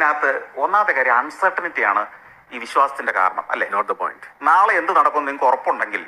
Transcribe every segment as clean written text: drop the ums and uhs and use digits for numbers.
ഇതിനകത്ത് ഒന്നാമത്തെ കാര്യം അൺസർട്ടനിറ്റിയാണ് ഈ വിശ്വാസത്തിന്റെ കാരണം, അല്ലേ? Not the point. നാളെ എന്ത് നടക്കും നിങ്ങൾക്ക് ഉറപ്പുണ്ടെങ്കിൽ,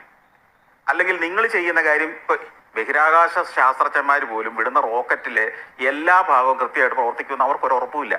അല്ലെങ്കിൽ നിങ്ങൾ ചെയ്യുന്ന കാര്യം ഇപ്പൊ ബഹിരാകാശ ശാസ്ത്രജ്ഞന്മാർ പോലും വിടുന്ന റോക്കറ്റിലെ എല്ലാ ഭാഗവും കൃത്യമായിട്ട് പ്രവർത്തിക്കുമെന്ന് അവർക്കൊരു ഉറപ്പുമില്ല.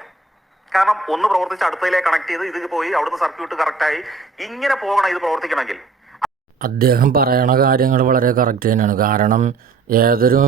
കാരണം ഒന്ന് പ്രവർത്തിച്ച് അടുത്തതിലേക്ക് കണക്ട് ചെയ്ത് ഇത് പോയി അവിടുന്ന് സർക്യൂട്ട് കറക്റ്റായി ഇങ്ങനെ പോകണം ഇത് പ്രവർത്തിക്കണമെങ്കിൽ. അദ്ദേഹം പറയണ കാര്യങ്ങൾ വളരെ കറക്റ്റ് തന്നെയാണ്. കാരണം ഏതൊരു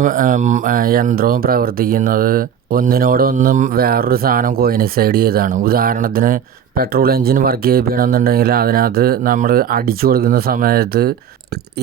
യന്ത്രവും പ്രവർത്തിക്കുന്നത് ഒന്നിനോടൊന്നും വേറൊരു സാധനം കോയിൻസൈഡ് ചെയ്താണ്. ഉദാഹരണത്തിന് പെട്രോൾ എഞ്ചിൻ വർക്ക് ചെയ്യിപ്പിക്കണമെന്നുണ്ടെങ്കിൽ അതിനകത്ത് നമ്മൾ അടിച്ചു കൊടുക്കുന്ന സമയത്ത്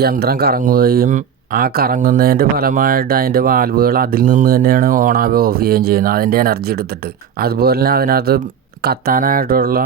യന്ത്രം കറങ്ങുകയും ആ കറങ്ങുന്നതിൻ്റെ ഫലമായിട്ട് അതിൻ്റെ വാൽവുകൾ അതിൽ നിന്ന് തന്നെയാണ് ഓണാവുകയും ഓഫ് ചെയ്യുകയും ചെയ്യുന്നത്, അതിൻ്റെ എനർജി എടുത്തിട്ട്. അതുപോലെ തന്നെ അതിനകത്ത് കത്താനായിട്ടുള്ള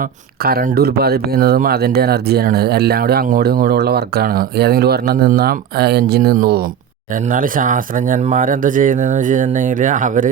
കറണ്ട് ഉൽപ്പാദിപ്പിക്കുന്നതും അതിൻ്റെ എനർജിയാണ്. എല്ലാം കൂടി അങ്ങോട്ടും ഇങ്ങോട്ടും ഉള്ള വർക്കാണ്. ഏതെങ്കിലും ഒരെണ്ണം നിന്നാൽ എൻജിൻ നിന്ന് പോകും. എന്നാൽ ശാസ്ത്രജ്ഞന്മാരെന്താ ചെയ്യുന്നതെന്ന് വെച്ചിട്ടുണ്ടെങ്കിൽ അവർ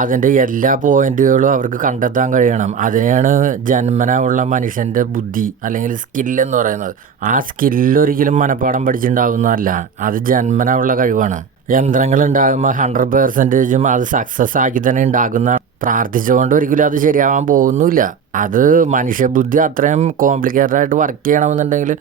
അതിൻ്റെ എല്ലാ പോയിന്റുകളും അവർക്ക് കണ്ടെത്താൻ കഴിയണം. അതിനെയാണ് ജന്മന ഉള്ള മനുഷ്യൻ്റെ ബുദ്ധി അല്ലെങ്കിൽ സ്കില്ലെന്ന് പറയുന്നത്. ആ സ്കില്ലൊരിക്കലും മനഃപ്പാഠം പഠിച്ചിട്ടുണ്ടാകുന്നതല്ല, അത് ജന്മന ഉള്ള കഴിവാണ്. യന്ത്രങ്ങൾ ഉണ്ടാകുമ്പോൾ 100%ഉം അത് സക്സസ് ആക്കി തന്നെ ഉണ്ടാക്കുന്ന, പ്രാർത്ഥിച്ചുകൊണ്ട് ഒരിക്കലും അത് ശരിയാവാൻ പോകുന്നില്ല. അത് മനുഷ്യബുദ്ധി അത്രയും കോംപ്ലിക്കേറ്റഡ് ആയിട്ട് വർക്ക് ചെയ്യണമെന്നുണ്ടെങ്കിൽ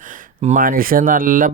മനുഷ്യൻ നല്ല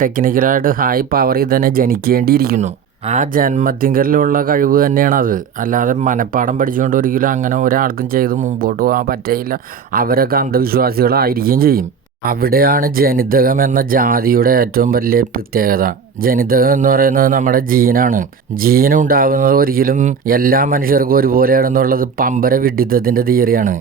ടെക്നിക്കലായിട്ട് ഹൈ പവറിൽ തന്നെ ജനിക്കേണ്ടിയിരിക്കുന്നു. ആ ജന്മത്തിങ്കലിലുള്ള കഴിവ് തന്നെയാണ് അത്. അല്ലാതെ മനഃപ്പാഠം പഠിച്ചുകൊണ്ട് ഒരിക്കലും അങ്ങനെ ഒരാൾക്കും ചെയ്ത് മുമ്പോട്ട് പോകാൻ പറ്റില്ല. അവരൊക്കെ അന്ധവിശ്വാസികളായിരിക്കുകയും ചെയ്യും. അവിടെയാണ് ജനിതകം എന്ന ജാതിയുടെ ഏറ്റവും വലിയ പ്രത്യേകത. ജനിതകം എന്ന് പറയുന്നത് നമ്മുടെ ജീനാണ്. ജീൻ ഉണ്ടാകുന്നത് ഒരിക്കലും എല്ലാ മനുഷ്യർക്കും ഒരുപോലെയാണെന്നുള്ളത് പമ്പര വിഡ്ഢിത്തത്തിൻ്റെ തിയറിയാണ്.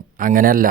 അങ്ങനെയല്ല,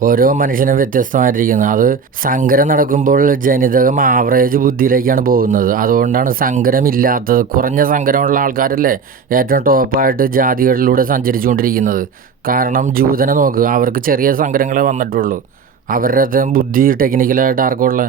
ഓരോ മനുഷ്യനും വ്യത്യസ്തമായിട്ടിരിക്കുന്നത്. അത് സങ്കരം നടക്കുമ്പോൾ ജനിതകം ആവറേജ് ബുദ്ധിയിലേക്കാണ് പോകുന്നത്. അതുകൊണ്ടാണ് സങ്കരമില്ലാത്തത്, കുറഞ്ഞ സങ്കരമുള്ള ആൾക്കാരല്ലേ ഏറ്റവും ടോപ്പായിട്ട് ജാതികളിലൂടെ സഞ്ചരിച്ചുകൊണ്ടിരിക്കുന്നത്. കാരണം ജൂതനെ നോക്കുക, അവർക്ക് ചെറിയ സങ്കരങ്ങളെ വന്നിട്ടുള്ളൂ. അവരുടെ ബുദ്ധി ടെക്നിക്കലായിട്ട് ആർക്കുള്ള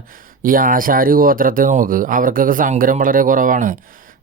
ഈ ആശാരി ഗോത്രത്തെ നോക്ക്, അവർക്കൊക്കെ സങ്കരം വളരെ കുറവാണ്.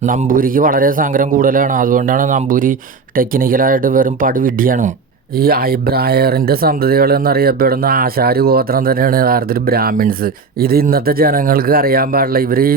നമ്പൂരിക്ക് വളരെ സങ്കരം കൂടുതലാണ്. അതുകൊണ്ടാണ് നമ്പൂരി ടെക്നിക്കലായിട്ട് വെറും പടുവിഡ്ഢിയാണ്. ഈ ഐബ്രായറിൻ്റെ സന്തതികൾ എന്നറിയപ്പെടുന്ന ആശാരി ഗോത്രം തന്നെയാണ് യഥാർത്ഥത്തിൽ ബ്രാഹ്മിൺസ്. ഇത് ഇന്നത്തെ ജനങ്ങൾക്ക് അറിയാൻ പാടില്ല. ഇവർ ഈ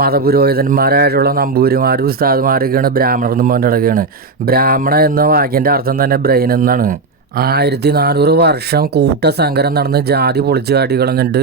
മതപുരോഹിതന്മാരായിട്ടുള്ള നമ്പൂരിമാരും ഉസ്താദുമാരൊക്കെയാണ് ബ്രാഹ്മണർ എന്ന് പറഞ്ഞിടക്കുകയാണ്. ബ്രാഹ്മണ എന്ന വാക്കിൻ്റെ അർത്ഥം തന്നെ ബ്രെയിൻ എന്നാണ്. 1400 വർഷം കൂട്ടസങ്കരം നടന്ന് ജാതി പൊളിച്ചു കാട്ടി കളഞ്ഞിട്ട്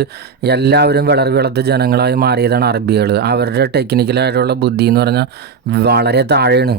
എല്ലാവരും വിളർവിളത്ത ജനങ്ങളായി മാറിയതാണ് അറബികൾ. അവരുടെ ടെക്നിക്കലായിട്ടുള്ള ബുദ്ധി എന്ന് പറഞ്ഞാൽ വളരെ താഴെയാണ്.